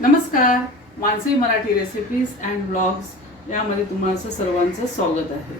नमस्कार, Mansi Marathi recipes and blogs यामध्ये तुम्हाला सर्वांचं स्वागत आहे।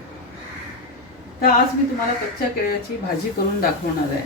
तर आज मी तुम्हाला कच्च्या केळ्याची भाजी करून दाखवणार आहे।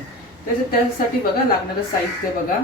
त्यासाठी बघा लागणारं साहित्य बघा,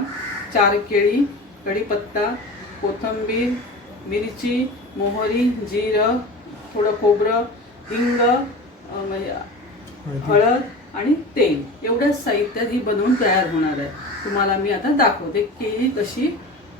4 केळी, कढीपत्ता, कोथिंबीर, मिरची, मोहरी, जिरं, थोडं खोबरं, हिंग, हळद आणि तेल एवढंच साहित्य ही बनवून तयार होणार आहे। तुम्हाला मी आता दाखवते केळी कशी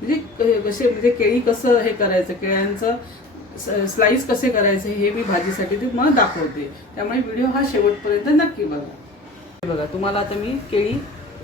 म्हणजे केळी कसं हे करायचं, केळ्यांचं स्लाइस कसे करायचे हे मी भाजीसाठी ते मला दाखवते। त्यामुळे व्हिडिओ हा शेवटपर्यंत नक्की बघा। बघा तुम्हाला आता मी केळी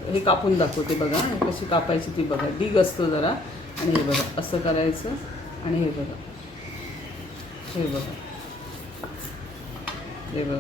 हे कापून दाखवते। बघा कशी कापायची ती बघा, डीग असतो जरा, आणि हे बघा असं करायचं, आणि हे बघा हे बघा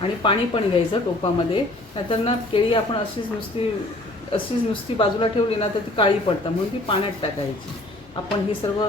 आणि पाणी पण घ्यायचं टोपामध्ये, नाहीतर ना केळी आपण अशीच नुसती बाजूला ठेवली ना तर ती काळी पडतात, म्हणून ती पाण्यात टाकायची। आपण हे सर्व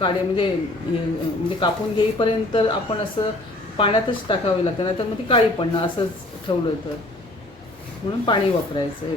काळे म्हणजे कापून घेईपर्यंत आपण असं पाण्यातच टाकावे लागतं, नाहीतर मग ती काळी पडणं असंच ठेवलं तर, म्हणून पाणी वापरायचं। हे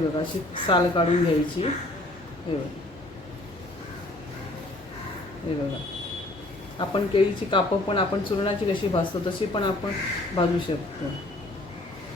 बघा अशी साल काढून घ्यायची। हे बघा आपण केळीची कापं पण आपण चूरणाची कशी भाजतो तशी पण आपण भाजू शकतो,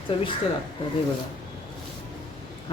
चविष्ट लागतं। हे बघा,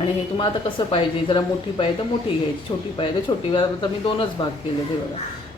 आणि हे तुम्हाला आता कसं पाहिजे, जरा मोठी पाहिजे तर मोठी घ्यायची, छोटी पाहिजे तर छोटी। आता मी 2च भाग केले। हे बघा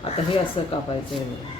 आता हे असं कापायचं, हे बघा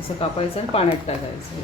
असं कापायचं आणि पाण्यात टाकायचं।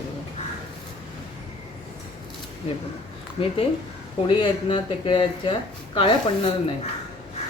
हे बघा मी ते फोडी आहेत ना त्या केळ्याच्या काळ्या पडणार नाही।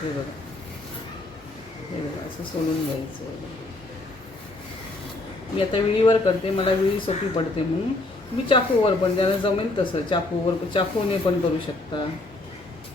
हे बघा असं सोलून घ्यायचं। मी आता विळीवर करते, मला विळी सोपी पडते म्हणून। मी चाकूवर पण ज्याला जमेल तसं चाकूने पण करू शकता।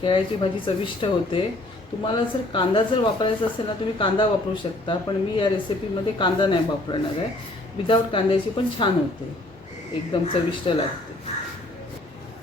केळ्याची भाजी चविष्ट होते। तुम्हाला जर कांदा वापरायचा असेल ना तुम्ही कांदा वापरू शकता, पण मी या रेसिपीमध्ये कांदा नाही वापरणार आहे। विदाऊट कांद्याची पण छान होते, एकदम चविष्ट लागते।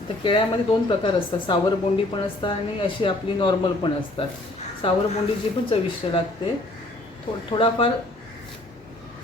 तर केळ्यामध्ये 2 प्रकार असतात, सावर बोंडी पण असतात आणि अशी आपली नॉर्मल पण असतात। सावर बोंडीची पण चविष्ट लागते, थोडाफार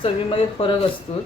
चवीमध्ये फरक असतोच।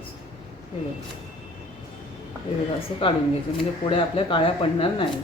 हे बघा असं काढून घ्यायचं, म्हणजे पोळ्या आपल्या काळ्या पडणार नाही।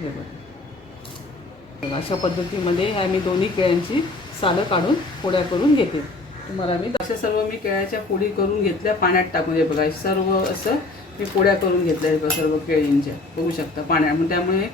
हे बघा अशा पद्धतीमध्ये मी दोन्ही केळ्यांची सालं काढून पोळ्या करून घेते। तुम्हाला मी अशा सर्व केळ्याच्या पोळी करून घेतल्या, पाण्यात टाकून। हे बघा सर्व असं मी पोळ्या करून घेतल्या सर्व केळींच्या, बघू शकता पाण्यात, त्यामुळे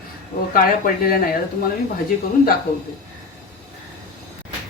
काळ्या पडलेल्या नाही। आता तुम्हाला मी भाजी करून दाखवते।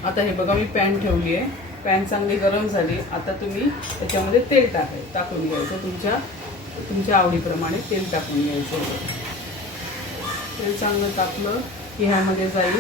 आता हे बघा मी पॅन ठेवली आहे, पॅन चांगली गरम झाली। आता तुम्ही त्याच्यामध्ये तेल टाकून घ्यायचं, तुमच्या आवडीप्रमाणे तेल टाकून घ्यायचं। तेल चांगलं टाकलं की ह्यामध्ये जाईल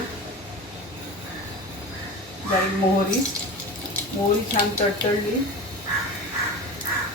मोहरी छान तडतडली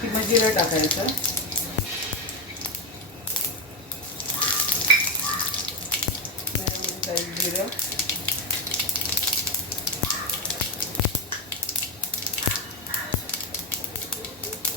की मग जिरं टाकायचं। जिरं,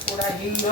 थोडा हिंग,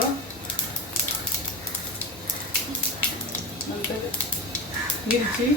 नंतर मिरची,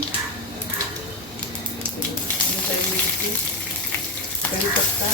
कढीपत्ता,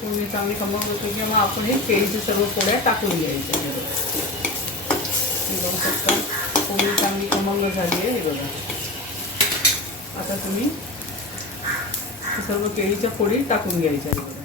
तुम्ही चांगली खमंग होते की मग आपण हे केळीचे सर्व पोळ्या टाकून घ्यायच्या। बघू शकता पोळी चांगली खमंग झाली आहे। हे बघा आता तुम्ही सर्व केळीच्या फोडी टाकून घ्यायच्या। हे बघा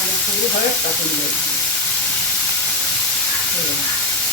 आणि थोडी हळद टाकून घ्यायची,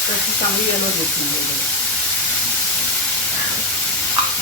त्याची चांगली येलो दिसणार।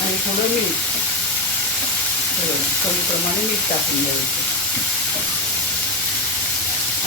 आणि थोडं मीठ, चवीप्रमाणे मीठ टाकून घ्यायचं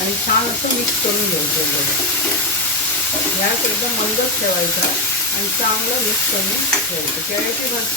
आणि छान असं मिक्स करून घ्यायचं। गॅस एकदम मंदच ठेवायचा आणि चांगलं मिक्स करून घ्यायचं।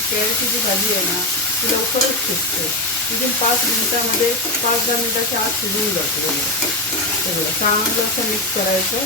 केळ्याची जी भाजी आहे ना ती लवकरच शिजते, तिथून 5 मिनिटामध्ये 5-10 मिनिटाच्या आत शिजून जाते। चांगलं असं मिक्स करायचं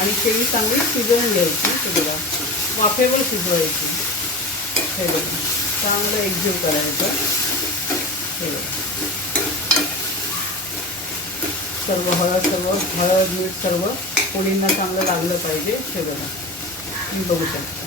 आणि केळी चांगली शिजवून घ्यायची। हे बघा वाफेवर शिजवायची। हे बघा चांगलं एकजीव करायचं। हे बघा हळद मीठ सर्व पोळींना चांगलं लागलं पाहिजे। हे बघा तुम्ही बघू शकता।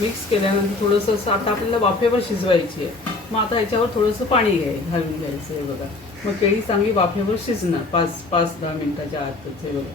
मिक्स केल्यानंतर थोडंसं असं आता आपल्याला वाफेवर शिजवायची आहे. मग आता ह्याच्यावर थोडंसं पाणी घालून घ्यायचं आहे बघा. मग केळी चांगली वाफेवर शिजणार 5-10 मिनिटाच्या आतच आहे बघा.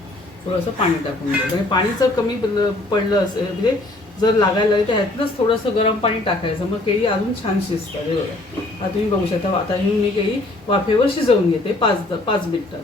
थोडंसं पाणी टाकून द्यायचं आणि पाणी जर कमी पडलं असेल म्हणजे जर लागायला लागलं तर ह्यातलंच थोडंसं गरम पाणी टाकायचं. मग केळी अजून छान शिजतात हे बघा. आता तुम्ही बघू शकता. आता ही मी केळी वाफेवर शिजवून घेते 5 मिनिटात.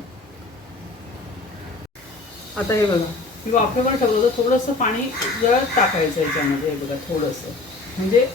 आता हे बघा मी वाफेवर ठेवलं तर थोडंसं पाणी जरा टाकायचं याच्यामध्ये हे बघा थोडंसं, म्हणजे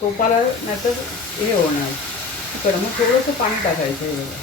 टोपाला नाहीतर हे होणार इकडं. मग थोडंसं पाणी टाकायचं हे बघा.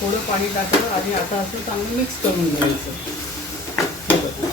थोडं पाणी टाकलं आणि आता असं चांगलं मिक्स करून घ्यायचं हे बघा.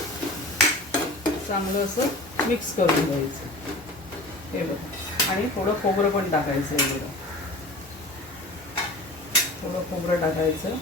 चांगलं असं मिक्स करून घ्यायचं हे बघा. आणि थोडं खोबरं पण टाकायचं हे बघा. थोडं खोबरं टाकायचं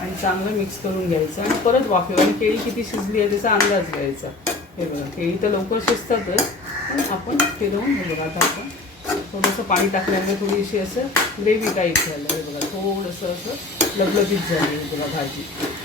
आणि चांगलं मिक्स करून घ्यायचं आणि परत वाफेवर केळी किती शिजली आहे त्याचा अंदाज घ्यायचा हे बघा. केळी तर लवकर शिजतातच पण आपण फिरवून हे बघा. आता आपण थोडंसं पाणी टाकल्यामुळे थोडीशी असं ग्रेव्ही टाईप झालं हे बघा. थोडंसं असं लबलबीत झाली हे बघा भाजी.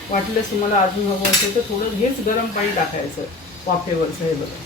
वाटल्यास तुम्हाला अजून हवं असेल तर थोडं हेच गरम पाणी टाकायचं वाफेवरचं हे बघा.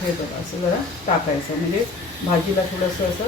हे बघा असं जरा टाकायचं म्हणजे भाजीला थोडंसं असं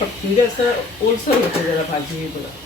म्हणजे असं ओलसर होतं जरा भाजी हे बघा.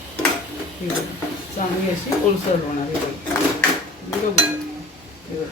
ही बघा चांगली अशी ओलसर होणार हे बघा.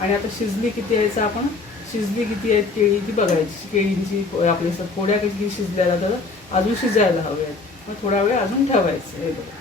आणि आता शिजली किती आहे आपण शिजली किती आहेत केळी ती बघायची. केळींची आपली थोड्या किती शिजल्याला तर अजून शिजायला हवे आहेत. मग थोडा वेळ अजून ठेवायचं हे बघा.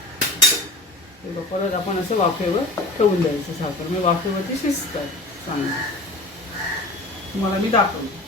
हे बघा परत आपण असं वाफेवर ठेवून द्यायचं साखर. मग वाफेवरती शिजतात चांगलं. तुम्हाला मी दाखवते.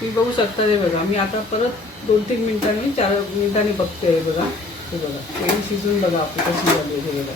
तुम्ही बघू शकता हे बघा. मी आता परत 2-3 मिनिटांनी 4 मिनिटांनी बघते हे बघा. हे बघा केळी शिजून बघा आपली कशी झाली हे बघा.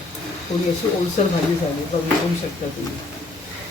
थोडी अशी ओलसर भाजी झाली बघू शकता तुम्ही.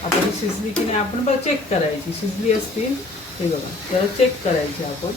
आता ही शिजली की नाही आपण बघा चेक करायची. शिजली असतील हे बघा जरा चेक करायची आपण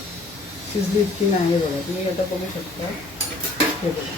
शिजलीत की नाही हे बघा. तुम्ही आता बघू शकता हे बघा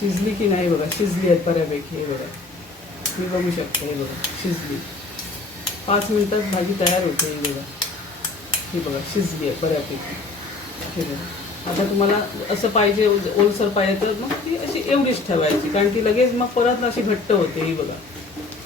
शिजली की नाही बघा. शिजली आहेत बऱ्यापैकी हे बघा. तुम्ही बघू शकता हे बघा शिजली. 5 मिनिटात भाजी तयार होते हे बघा. ही बघा शिजली आहे बऱ्यापैकी हे बघा. आता तुम्हाला असं पाहिजे ओलसर पाहिजे तर मग ती अशी एवढीच ठेवायची कारण ती लगेच मग परत अशी घट्ट होते ही बघा.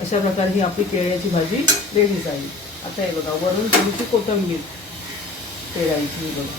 अशा प्रकारे ही आपली केळ्याची भाजी रेडी झाली. आता हे बघा वरून थोडीशी कोथिंबीर पेरायची ही बघा.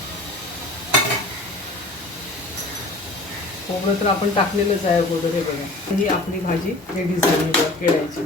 खोबरं तर आपण टाकलेलंच आहे अगोदर हे बघा. ही आपली भाजी रेडी झाली बघा केळ्याची.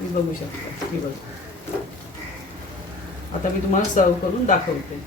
ही बघू शकता ही बघा. आता मी तुम्हाला सर्व करून दाखवते.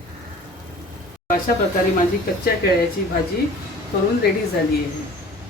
अशा प्रकारे माझी कच्च्या केळ्याची भाजी करून रेडी झाली आहे.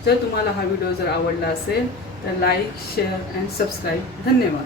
जर तुम्हाला हा व्हिडिओ जर आवडला असेल तर लाईक शेअर अँड सबस्क्राईब. धन्यवाद.